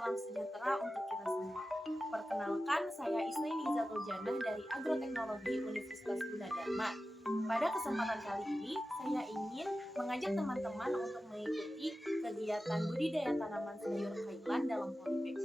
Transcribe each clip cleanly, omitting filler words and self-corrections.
salam sejahtera untuk kita semua. Perkenalkan, saya Isnaini Nizatul Jannah dari Agroteknologi Universitas Gunadarma. Pada kesempatan kali ini, saya ingin mengajak teman-teman untuk mengikuti kegiatan budidaya tanaman sayur kailan dalam polybag.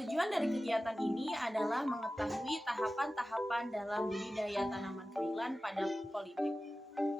Tujuan dari kegiatan ini adalah mengetahui tahapan-tahapan dalam budidaya tanaman kailan pada polybag.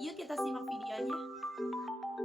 Yuk kita simak videonya.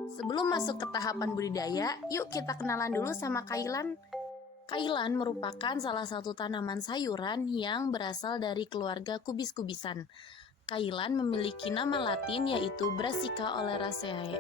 Sebelum masuk ke tahapan budidaya, yuk kita kenalan dulu sama kailan. Kailan merupakan salah satu tanaman sayuran yang berasal dari keluarga kubis-kubisan. Kailan memiliki nama latin yaitu Brassica oleracea.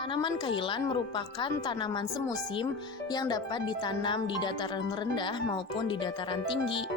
Tanaman kailan merupakan tanaman semusim yang dapat ditanam di dataran rendah maupun di dataran tinggi.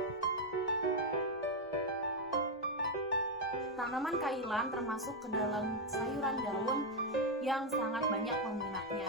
Tanaman kailan termasuk ke dalam sayuran daun yang sangat banyak peminatnya.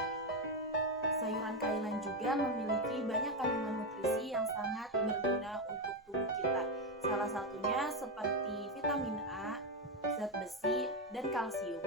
Sayuran kailan juga memiliki banyak kandungan nutrisi yang sangat berguna untuk tubuh kita. Salah satunya seperti vitamin A, zat besi, dan kalsium.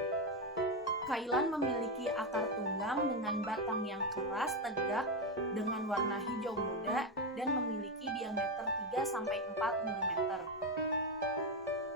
Kailan memiliki akar tunggang dengan batang yang keras tegak dengan warna hijau muda dan memiliki diameter 3-4 mm.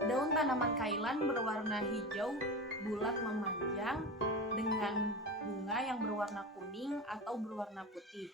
Daun tanaman kailan berwarna hijau bulat memanjang dengan bunga yang berwarna kuning atau berwarna putih.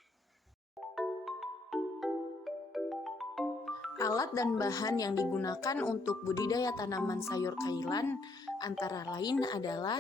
Alat dan bahan yang digunakan untuk budidaya tanaman sayur kailan antara lain adalah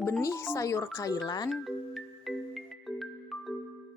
benih sayur kailan,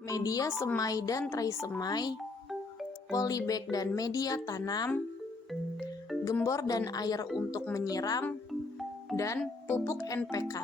media semai dan trisemai, polybag dan media tanam, gembor dan air untuk menyiram, dan pupuk NPK.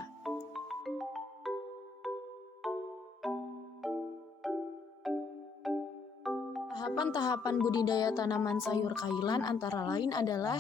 Tahapan-tahapan budidaya tanaman sayur kailan antara lain adalah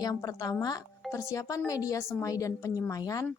yang pertama, persiapan media semai dan penyemaian.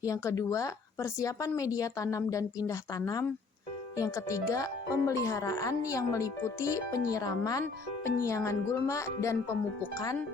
Yang kedua, persiapan media tanam dan pindah tanam. Yang ketiga, pemeliharaan yang meliputi penyiraman, penyiangan gulma, dan pemupukan.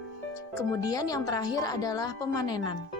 Kemudian yang terakhir adalah pemanenan.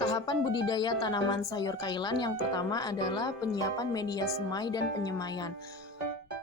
Tahapan budidaya tanaman sayur kailan yang pertama adalah penyiapan media semai dan penyemaian.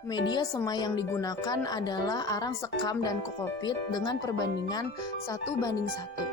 Media semai yang digunakan adalah arang sekam dan kokopit dengan perbandingan 1:1.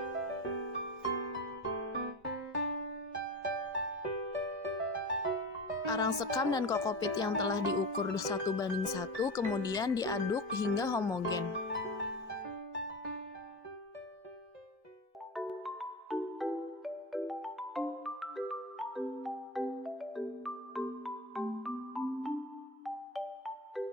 Arang sekam dan kokopit yang telah diukur 1:1 kemudian diaduk hingga homogen.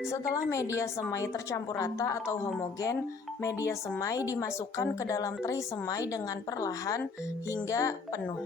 Setelah media semai tercampur rata atau homogen, media semai dimasukkan ke dalam tray semai dengan perlahan hingga penuh.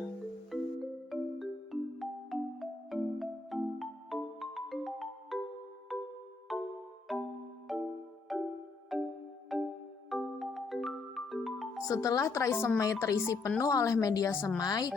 Setelah tray semai terisi penuh oleh media semai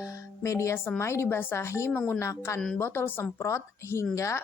dibasahi menggunakan botol semprot hingga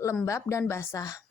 lembab dan basah.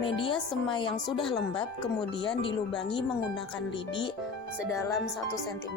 Media semai yang sudah lembab kemudian dilubangi menggunakan lidi sedalam 1 cm.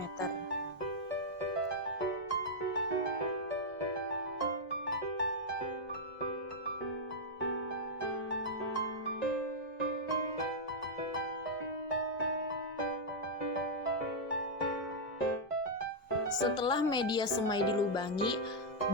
Setelah media semai dilubangi,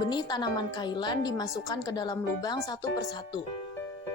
benih tanaman kailan dimasukkan ke dalam lubang satu persatu.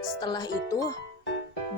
Setelah itu,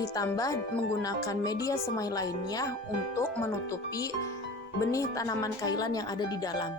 ditambah menggunakan media semai lainnya untuk menutupi benih tanaman kailan yang ada di dalam.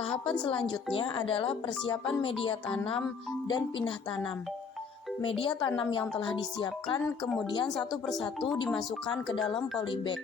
Tahapan selanjutnya adalah persiapan media tanam dan pindah tanam. Media tanam yang telah disiapkan kemudian satu persatu dimasukkan ke dalam polybag.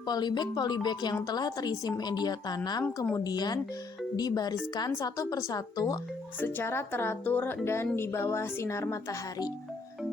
Polybag-polybag yang telah terisi media tanam kemudian dibariskan satu persatu secara teratur dan di bawah sinar matahari.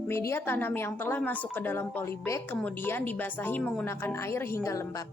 Media tanam yang telah masuk ke dalam polybag kemudian dibasahi menggunakan air hingga lembab.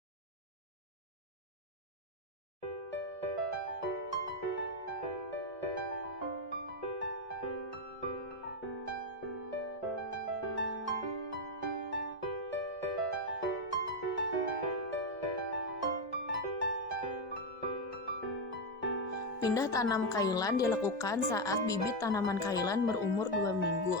Pindah tanam kailan dilakukan saat bibit tanaman kailan berumur 2 minggu.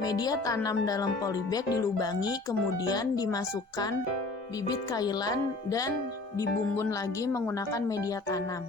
Media tanam dalam polybag dilubangi, kemudian dimasukkan bibit kailan dan dibumbun lagi menggunakan media tanam.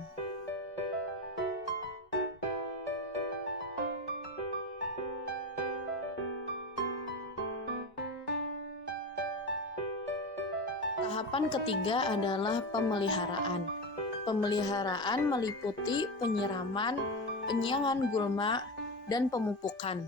Tahapan ketiga adalah pemeliharaan. Pemeliharaan meliputi penyiraman, penyiangan gulma, dan pemupukan.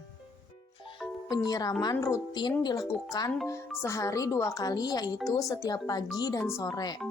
Penyiraman rutin dilakukan sehari 2 kali, yaitu setiap pagi dan sore.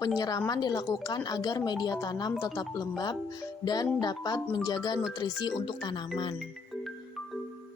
Penyiraman dilakukan agar media tanam tetap lembab dan dapat menjaga nutrisi untuk tanaman.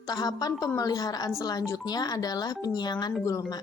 Tahapan pemeliharaan selanjutnya adalah penyiangan gulma.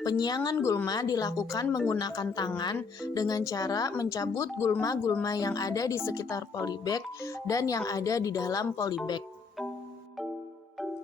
Penyiangan gulma dilakukan menggunakan tangan dengan cara mencabut gulma-gulma yang ada di sekitar polybag dan yang ada di dalam polybag.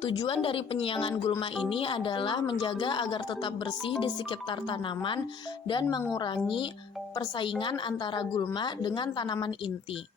Tujuan dari penyiangan gulma ini adalah menjaga agar tetap bersih di sekitar tanaman dan mengurangi persaingan antara gulma dengan tanaman inti.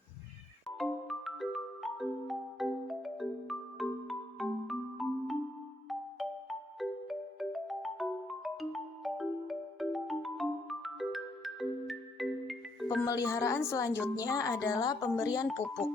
Pemeliharaan selanjutnya adalah pemberian pupuk.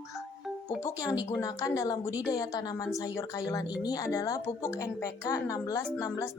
Pupuk yang digunakan dalam budidaya tanaman sayur kailan ini adalah pupuk NPK 16-16-16.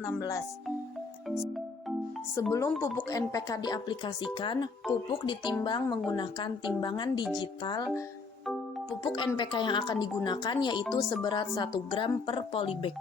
Sebelum pupuk NPK diaplikasikan, pupuk ditimbang menggunakan timbangan digital. Pupuk NPK yang akan digunakan yaitu seberat 1 gram per polybag.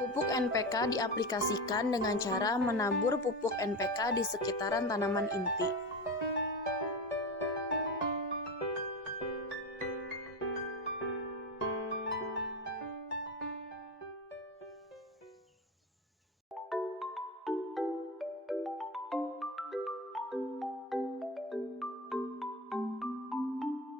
Pupuk NPK diaplikasikan dengan cara menabur pupuk NPK di sekitaran tanaman inti.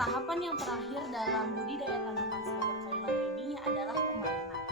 Tahapan yang terakhir dalam budidaya tanaman sayur kailan ini adalah pemanenan.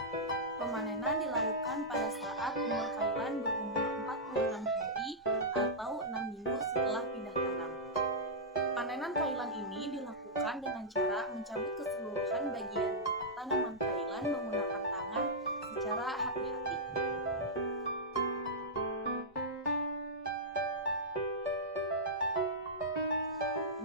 Pemanenan dilakukan pada saat umur kailan berumur 46 hari atau 6 minggu setelah pindah tanam. Panenan kailan ini dilakukan dengan cara mencabut keseluruhan bagian tanaman kailan menggunakan tangan secara hati-hati.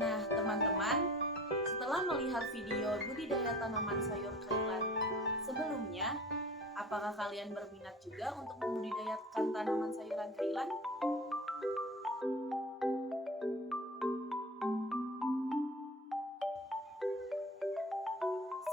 Nah, teman-teman, setelah melihat video budidaya tanaman sayur kailan sebelumnya, apakah kalian berminat juga untuk membudidayakan tanaman sayuran kailan?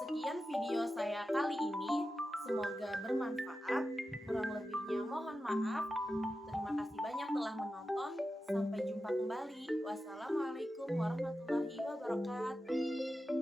Sekian video saya kali ini, semoga bermanfaat. Kurang lebihnya mohon maaf. Terima kasih banyak telah menonton. Sampai jumpa kembali. Wassalamualaikum warahmatullahi wabarakatuh.